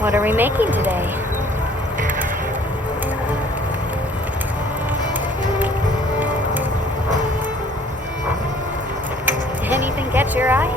What are we making today? Anything catch your eye?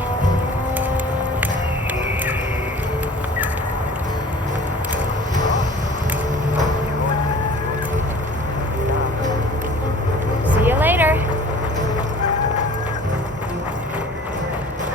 See you later.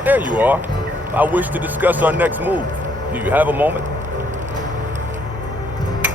There you are. I wish to discuss our next move. Do you have a moment?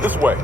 This way.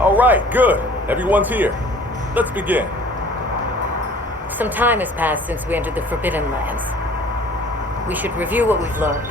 All right, good. Everyone's here. Let's begin. Some time has passed since we entered the Forbidden Lands. We should review what we've learned.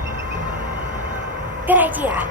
Good idea.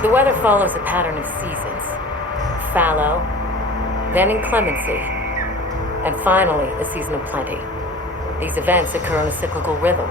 The weather follows a pattern of seasons. Fallow, then inclemency, and finally a season of plenty. These events occur in a cyclical rhythm.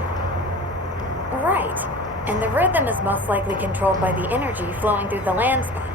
Right. And the rhythm is most likely controlled by the energy flowing through the land spine.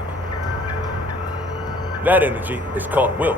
That energy is called wilt,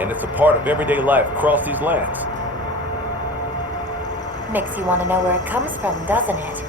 and it's a part of everyday life across these lands. Makes you want to know where it comes from, doesn't it?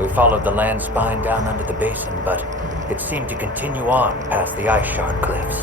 We followed the land spine down under the basin, but it seemed to continue on past the ice shard cliffs.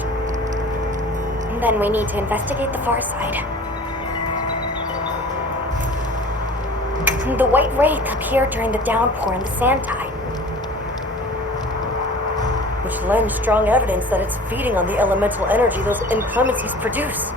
Then we need to investigate the far side. The White Wraith appeared during the downpour and the sand tide, Which lends strong evidence that it's feeding on the elemental energy those inclemencies produce.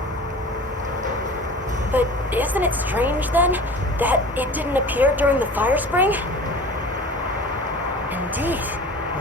But isn't it strange, then, that it didn't appear during the fire spring? Indeed.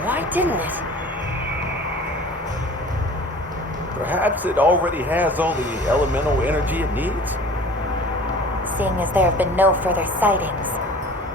Why didn't it? Perhaps it already has all the elemental energy it needs? Seeing as there have been no further sightings,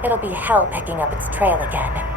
it'll be hell picking up its trail again.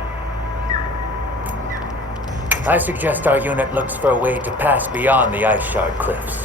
I suggest our unit looks for a way to pass beyond the ice shard cliffs.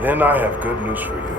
Then I have good news for you.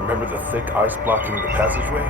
Remember the thick ice blocking the passageway?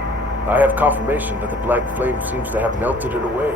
I have confirmation that the black flame seems to have melted it away.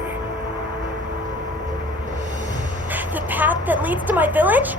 The path that leads to my village?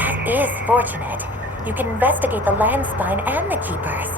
That is fortunate. You can investigate the land spine and the keepers.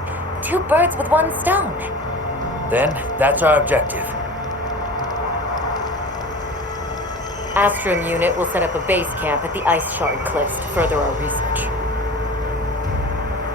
2 birds with 1 stone. Then, that's our objective. Astrum unit will set up a base camp at the ice shard cliffs to further our research.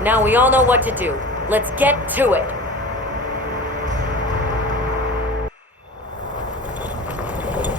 Now we all know what to do. Let's get to it.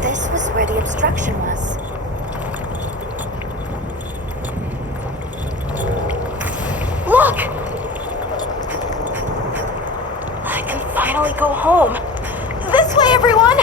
This was where the obstruction was. Look! I can finally go home. This way, everyone!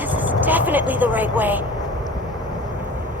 This is definitely the right way.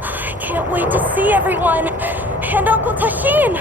I can't wait to see everyone! And Uncle Tashin!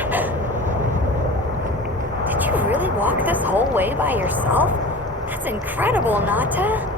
Did you really walk this whole way by yourself? That's incredible, Nata.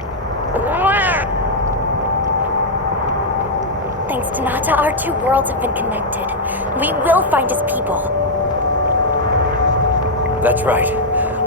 Thanks to Nata, our 2 worlds have been connected. We will find his people. That's right.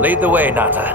Lead the way, Nata.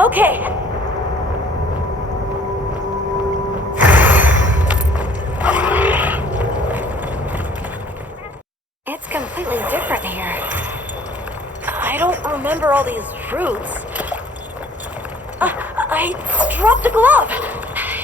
Okay. It's completely different here. I don't remember all these fruits. I dropped a glove.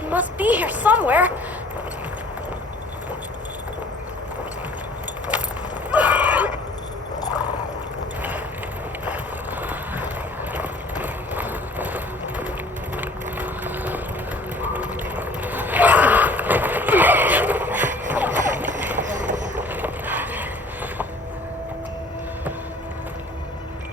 It must be here somewhere.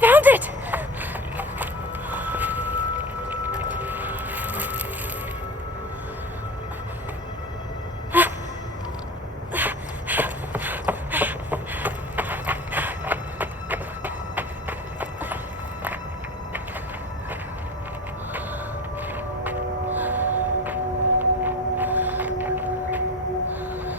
Found it!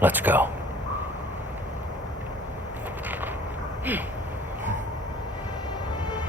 Let's go.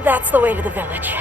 That's the way to the village.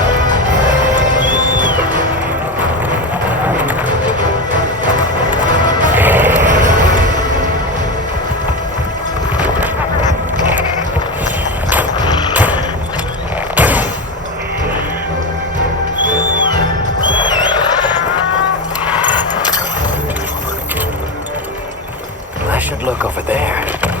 I should look over there.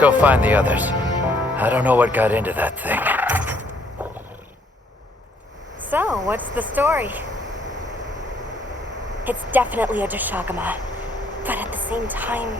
go find the others. I don't know what got into that thing. So, what's the story? It's definitely a Doshagama, but at the same time,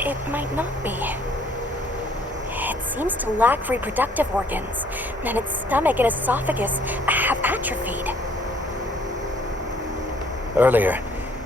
it might not be. It seems to lack reproductive organs, and its stomach and esophagus have atrophied. Earlier,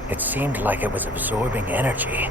it seemed like it was absorbing energy.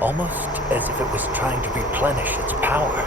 Almost as if it was trying to replenish its power.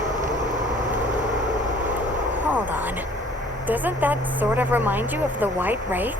Hold on. Doesn't that sort of remind you of the White Wraith?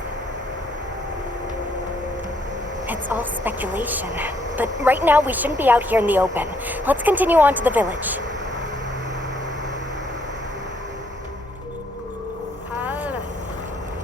It's all speculation, but right now we shouldn't be out here in the open. Let's continue on to the village.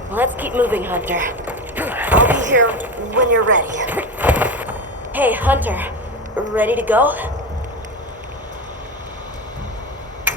Let's keep moving, Hunter. I'll be here when you're ready. Hey, Hunter. Ready to go?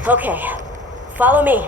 Okay. Follow me.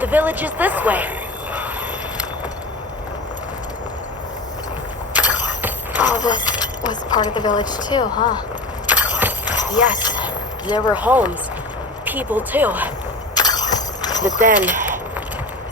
The village is this way. Oh, this was part of the village too, huh? Yes, there were homes. People too. But then,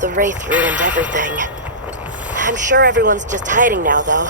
the Wraith ruined everything. I'm sure everyone's just hiding now, though.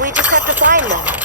We just have to find them.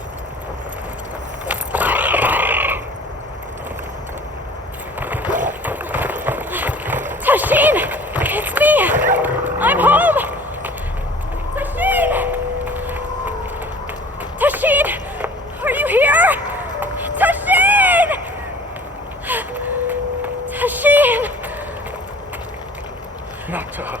Nata,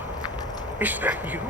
is that you?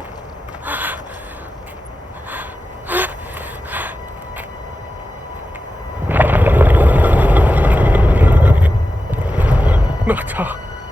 Nata.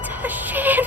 Tashin!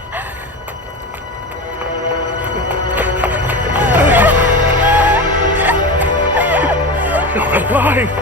You're alive!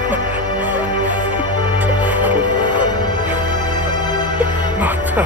Nata.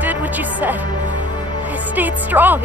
Did what you said. I stayed strong.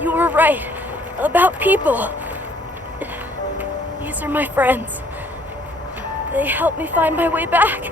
You were right. About people. These are my friends. They helped me find my way back.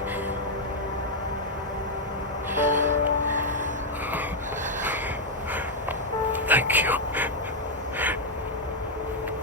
Thank you.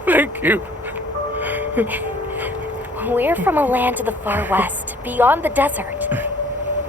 Thank you. We're from a land to the far west, beyond the desert.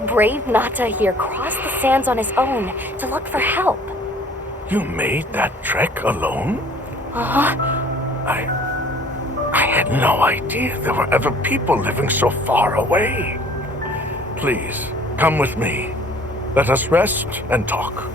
Brave Nata here crossed the sands on his own to look for help. You made that trek alone? Uh-huh. I had no idea there were other people living so far away. Please, come with me. Let us rest and talk.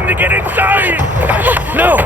To get inside! No!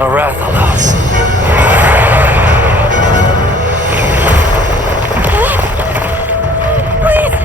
Arathalos. Please!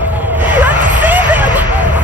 You have to save him!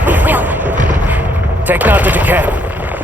We will. Take Nata to camp.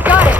Got it!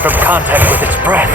From contact with its breath.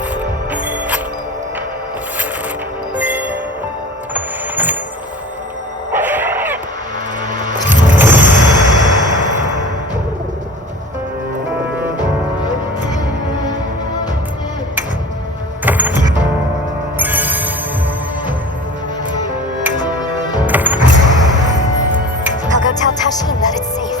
machine that it's safe.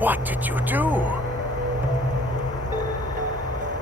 What did you do?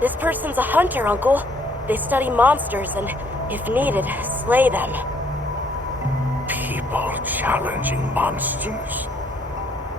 This person's a hunter, Uncle. They study monsters and, if needed, slay them. People challenging monsters?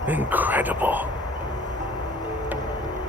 Incredible.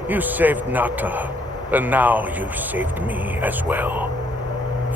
You saved Nata, and now you've saved me as well.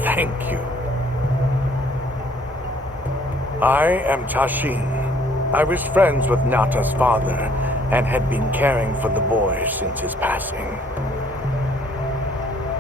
Thank you. I am Tashin. I was friends with Nata's father and had been caring for the boy since his passing.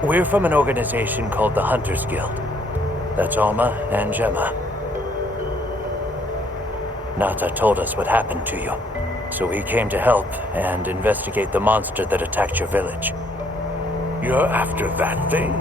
We're from an organization called the Hunters Guild. That's Alma and Gemma. Nata told us what happened to you, so we came to help and investigate the monster that attacked your village. You're after that thing?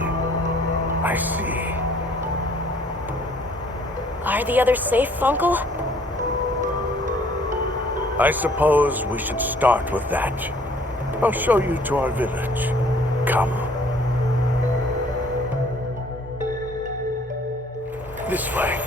I see. Are the others safe, Uncle? I suppose we should start with that. I'll show you to our village. Come. This way.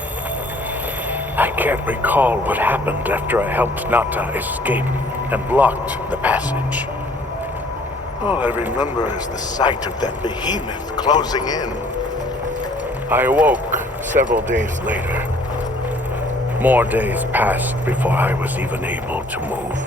I can't recall what happened after I helped Nata escape and blocked the passage. All I remember is the sight of that behemoth closing in. I awoke several days later. More days passed before I was even able to move.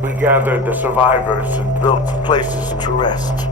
We gathered the survivors and built places to rest.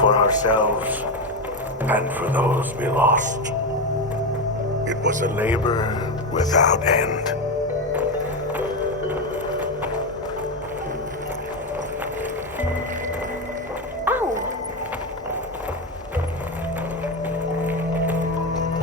For ourselves and for those we lost. It was a labor without end.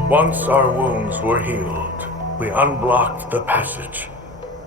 Once our wounds were healed, we unblocked the passage,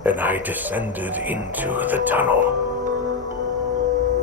and I descended into the tunnel.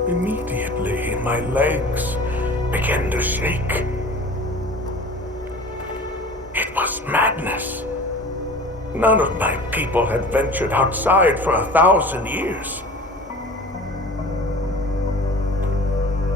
Immediately, my legs began to shake. It was madness. None of my people had ventured outside for 1,000 years.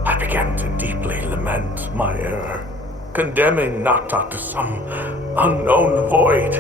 I began to deeply lament my error, condemning Nata to some unknown void.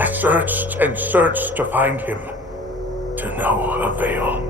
I searched and searched to find him, to no avail.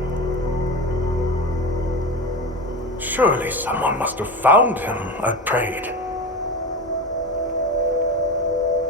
Surely someone must have found him, I prayed.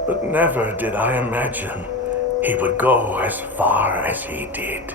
But never did I imagine he would go as far as he did.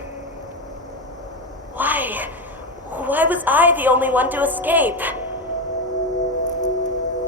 Why? Why was I the only one to escape?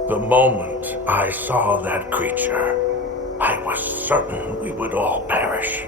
The moment I saw that creature, I was certain we would all perish.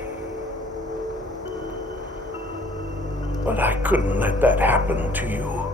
But I couldn't let that happen to you.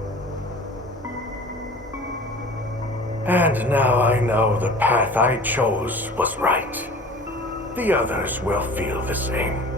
And now I know the path I chose was right. The others will feel the same.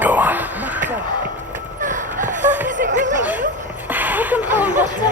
Go on. Is it really you? Welcome home, Nata.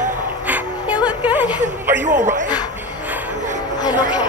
You look good. Are you all right? I'm okay.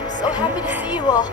I'm so happy to see you all.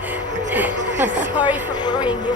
Sorry for worrying you.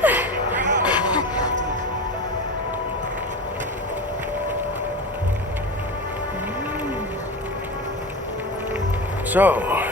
So,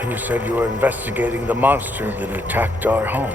you said you were investigating the monster that attacked our home.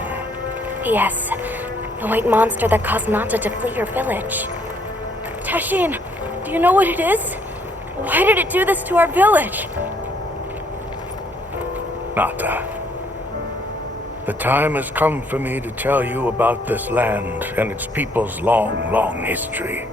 Yes, the white monster that caused Nata to flee your village. Tashin, do you know what it is? Why did it do this to our village? Nata. The time has come for me to tell you about this land and its people's long, long history.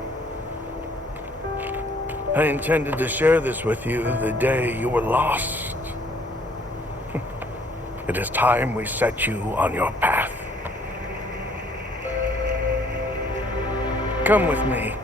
I intended to share this with you the day you were lost. It is time we set you on your path. Come with me.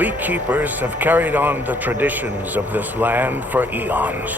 We keepers have carried on the traditions of this land for eons.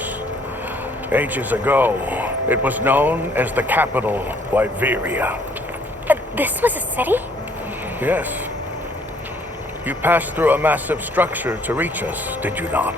Ages ago, it was known as the capital, Wyveria. This was a city? Yes. You passed through a massive structure to reach us, did you not?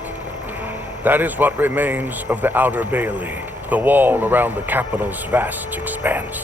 That is what remains of the Outer Bailey, the wall around the capital's vast expanse.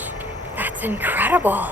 That's incredible.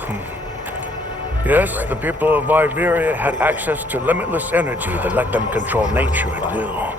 Yes, the people of Wyveria had access to limitless energy that let them control nature at will.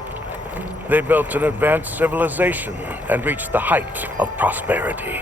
They built an advanced civilization and reached the height of prosperity.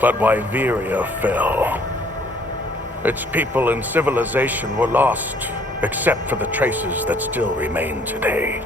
But Wyveria fell. Its people and civilization were lost, except for the traces that still remain today.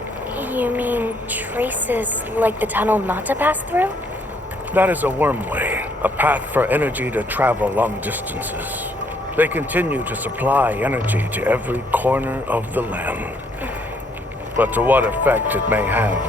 You mean traces like the tunnel Nata passed through? That is a wormway, a path for energy to travel long distances. They continue to supply energy to every corner of the land. But to what effect it may have,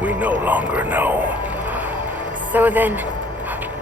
we no longer know. So then,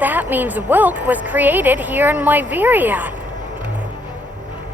that means Wilk was created here in Wyveria.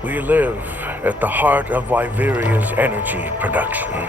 We live at the heart of Wyveria's energy production.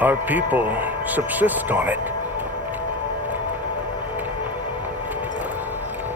Our people subsist on it.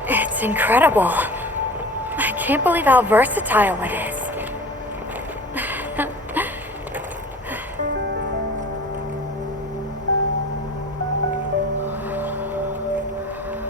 It's incredible. I can't believe how versatile it is.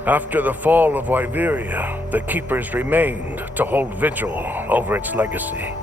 After the fall of Wyveria, the Keepers remained to hold vigil over its legacy.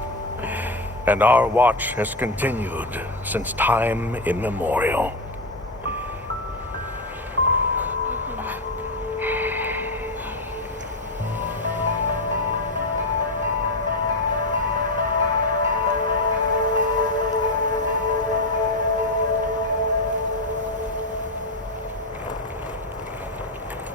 And our watch has continued since time immemorial.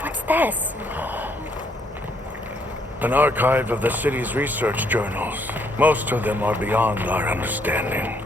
What's this? An archive of the city's research journals. Most of them are beyond our understanding.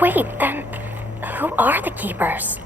Wait, then who are the Keepers?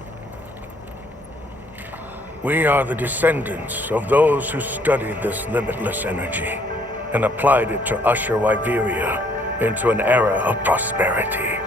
We are the descendants of those who studied this limitless energy and applied it to usher Wyveria into an era of prosperity.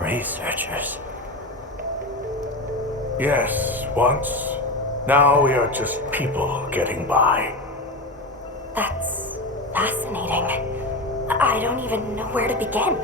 Researchers. Yes, once. Now we are just people getting by. That's fascinating. I don't even know where to begin.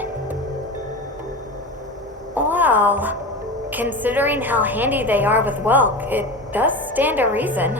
Well, considering how handy they are with Wilk, it does stand to reason.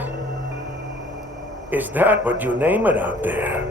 Is that what you name it out there?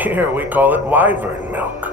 Here we call it wyvern milk.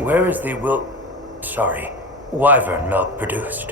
Where is the wyvern milk produced?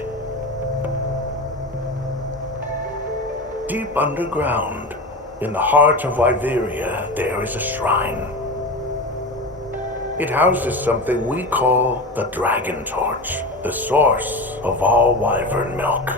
Deep underground, in the heart of Wyveria, there is a shrine. It houses something we call the Dragon Torch, the source of all wyvern milk.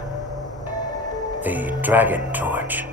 The Dragon Torch.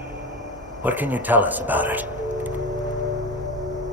What can you tell us about it?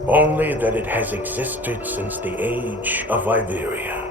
Only that it has existed since the age of Wyveria.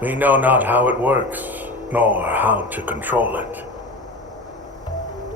We know not how it works, nor how to control it.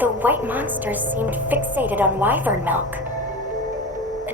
The white monsters seemed fixated on wyvern milk.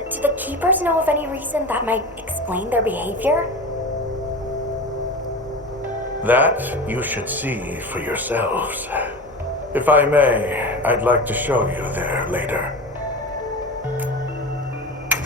Do the Keepers know of any reason that might explain their behavior? That you should see for yourselves. If I may, I'd like to show you there later.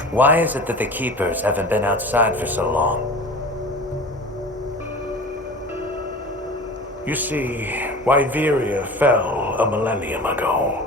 Why is it that the Keepers haven't been outside for so long? You see, Wyveria fell a millennium ago.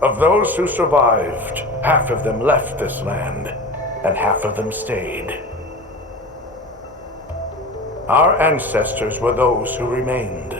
Of those who survived, half of them left this land, and half of them stayed. Our ancestors were those who remained,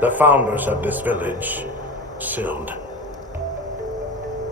the founders of this village, Sild.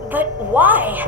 But why?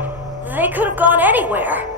They could have gone anywhere.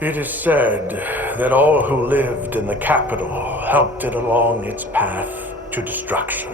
It is said that all who lived in the capital helped it along its path to to destruction.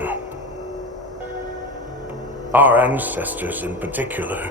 Our ancestors in particular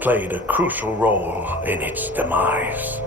played a crucial role in its demise.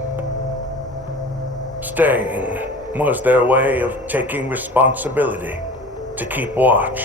Staying was their way of taking responsibility to keep watch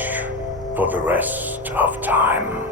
for the rest of time.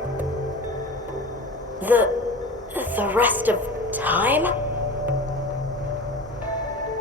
The rest of time?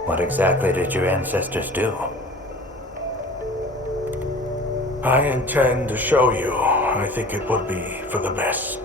What exactly did your ancestors do? I intend to show you. I think it would be for the best.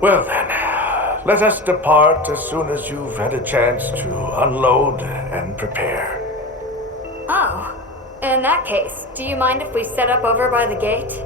Well then, let us depart as soon as you've had a chance to unload and prepare. Oh, in that case, do you mind if we set up over by the gate?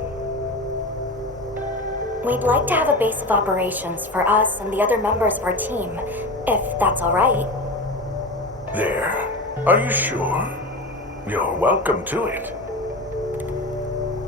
We'd like to have a base of operations for us and the other members of our team, if that's all right. There. Are you sure? You're welcome to it.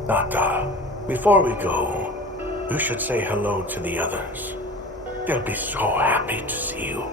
Nata, before we go, you should say hello to the others. They'll be so happy to see you.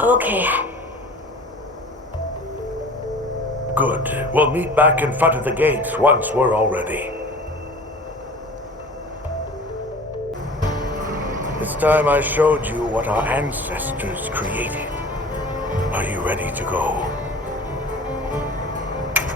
Okay. Good. We'll meet back in front of the gate once we're all ready. It's time I showed you what our ancestors created. Are you ready to go?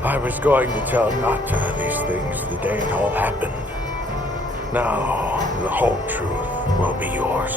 I was going to tell Nata these things the day it all happened. Now, the whole truth will be yours.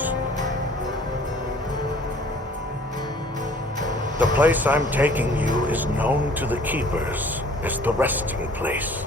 The place I'm taking you is known to the Keepers as the resting place.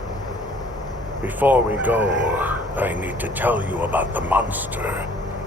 Before we go, I need to tell you about the monster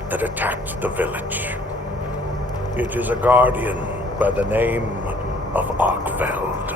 that attacked the village. It is a guardian by the name of Arkveld.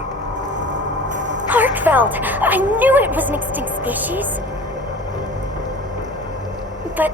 Arkveld! I knew it was an extinct species! But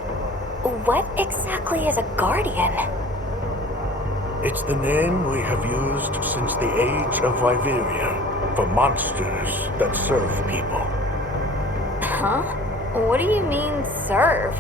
what exactly is a guardian? It's the name we have used since the age of Wyveria for monsters that serve people. Huh? What do you mean, serve?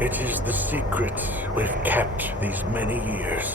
It is the secret we've kept these many years.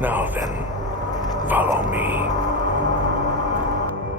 Now then, follow me.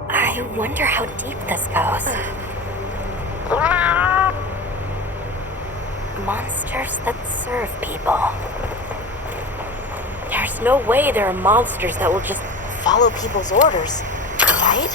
I wonder how deep this goes. Monsters that serve people. There's no way there are monsters that will just follow people's orders, right?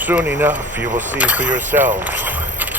Soon enough, you will see for yourselves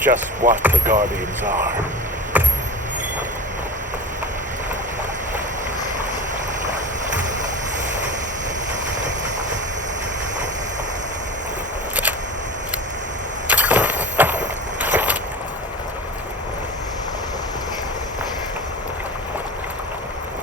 just what the Guardians are.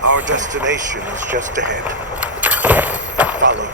Our destination is just ahead. Follow me.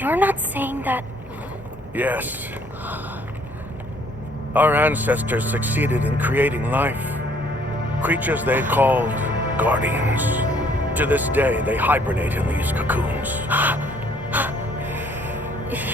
You're not saying that... Yes. Our ancestors succeeded in creating life. Creatures they called guardians. To this day, they hibernate in these cocoons.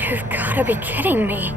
You've gotta be kidding me.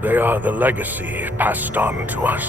They are the legacy passed on to us.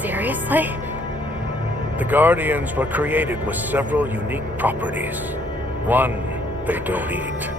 Seriously? The Guardians were created with several unique properties. One, they don't eat.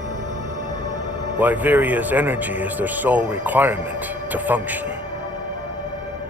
Wyveria's energy is their sole requirement to function.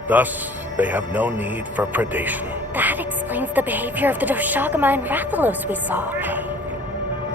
Thus, they have no need for predation. That explains the behavior of the Doshagama and Rathalos we saw.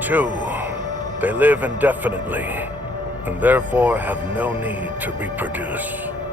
Two, they live indefinitely, and therefore have no need to reproduce.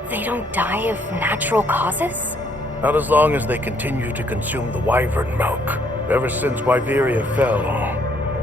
They don't die of natural causes? Not as long as they continue to consume the wyvern milk. Ever since Wyveria fell,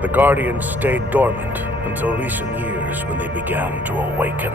the Guardians stayed dormant until recent years when they began to awaken.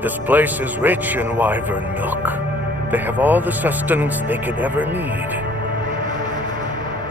This place is rich in wyvern milk. They have all the sustenance they could ever need.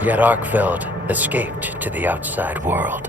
Yet Arkveld escaped to the outside world.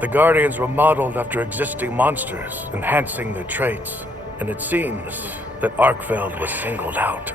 The Guardians were modeled after existing monsters, enhancing their traits. And it seems that Arkfeld was singled out.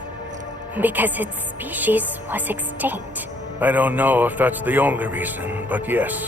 Because its species was extinct. I don't know if that's the only reason, but yes,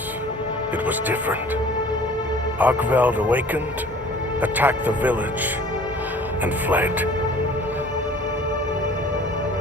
it was different. Arkveld awakened, attacked the village, and fled.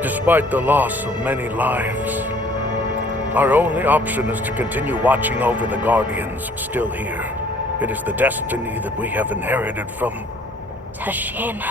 Despite the loss of many lives, our only option is to continue watching over the Guardians still here. It is the destiny that we have inherited from... Tashin,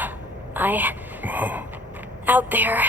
out there,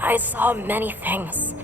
I saw many things.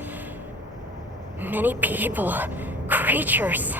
Many people, creatures,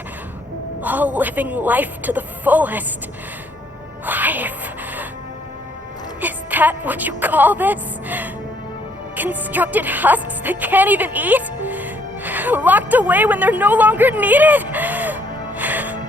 all living life to the fullest. Life. Is that what you call this? Constructed husks that can't even eat? Locked away when they're no longer needed?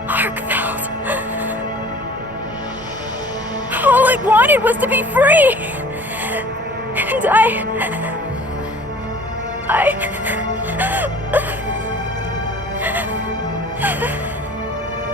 Arkfeld. All I wanted was to be free! And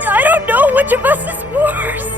I don't know which of us is worse.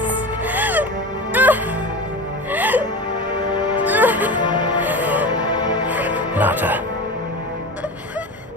Nata,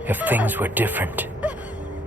if things were different,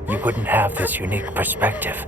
you wouldn't have this unique perspective.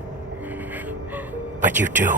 But you do.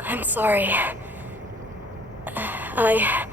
I'm sorry. I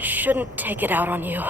shouldn't take it out on you.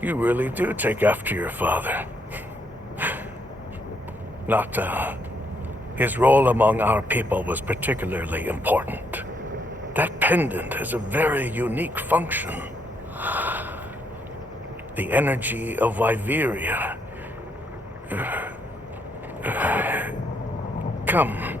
You really do take after your father. Nata, his role among our people was particularly important. That pendant has a very unique function. The energy of Wyveria. Come.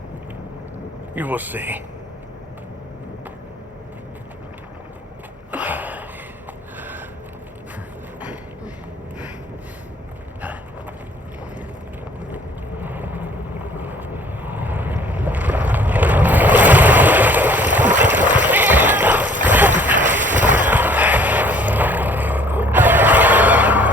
You will see.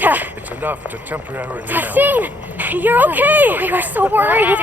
Nata! It's enough to temporarily Tashine! You're okay! We were so worried.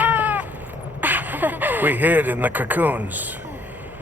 We hid in the cocoons.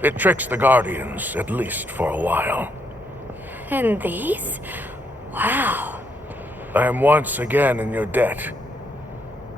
It tricks the Guardians, at least for a while. And these? Wow. I am once again in your debt.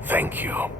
Thank you.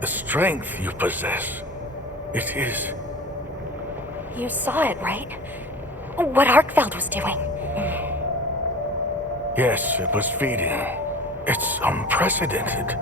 The strength you possess, it is... You saw it, right? What Arkfeld was doing. Yes, it was feeding. It's unprecedented.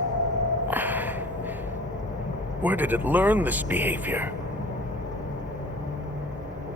Where did it learn this behavior?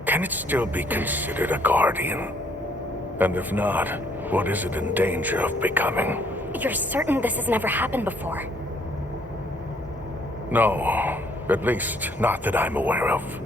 Can it still be considered a Guardian? And if not, what is it in danger of becoming? You're certain this has never happened before? No, at least not that I'm aware of.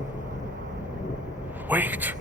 Wait,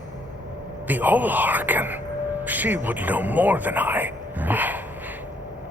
the Allharken. She would know more than I.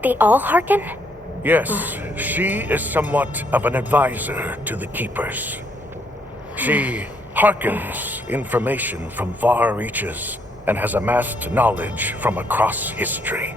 The Allharken? Yes, she is somewhat of an advisor to the Keepers. She hearkens information from far reaches and has amassed knowledge from across history.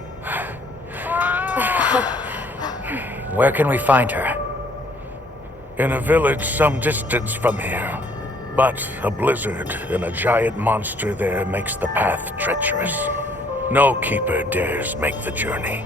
Where can we find her? In a village some distance from here. But a blizzard and a giant monster there makes the path treacherous. No Keeper dares make the journey.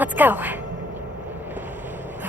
Let's go.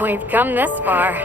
We've come this far.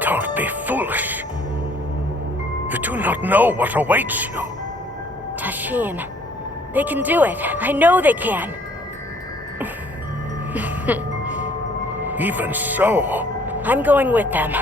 Don't be foolish. You do not know what awaits you. Tashine. They can do it. I know they can. Even so, I'm going with them.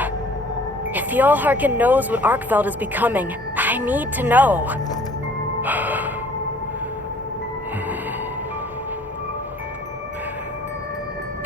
If the Allharken knows what Arkfeld is becoming, I need to know.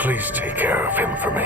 please take care of him for me.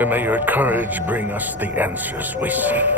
And may your courage bring us the answers we seek.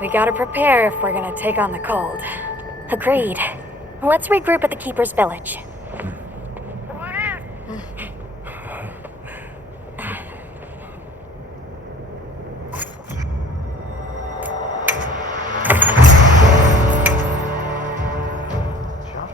We gotta prepare if we're gonna take on the cold. Agreed. Let's regroup at the Keeper's Village.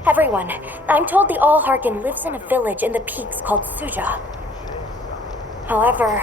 Everyone, I'm told the Allharken lives in a village in the peaks called Suja. However,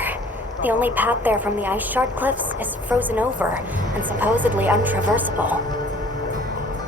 the only path there from the ice shard cliffs is frozen over and supposedly untraversable.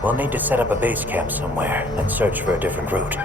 We'll need to set up a base camp somewhere and search for a different route.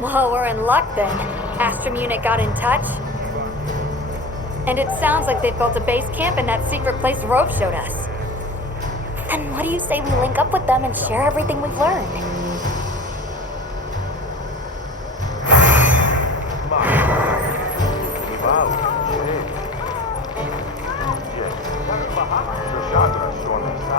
Well, we're in luck then. Astrum unit got in touch. And it sounds like they've built a base camp in that secret place Rove showed us. Then what do you say we link up with them and share everything we've learned?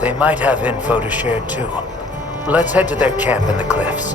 They might have info to share too. Let's head to their camp in the cliffs.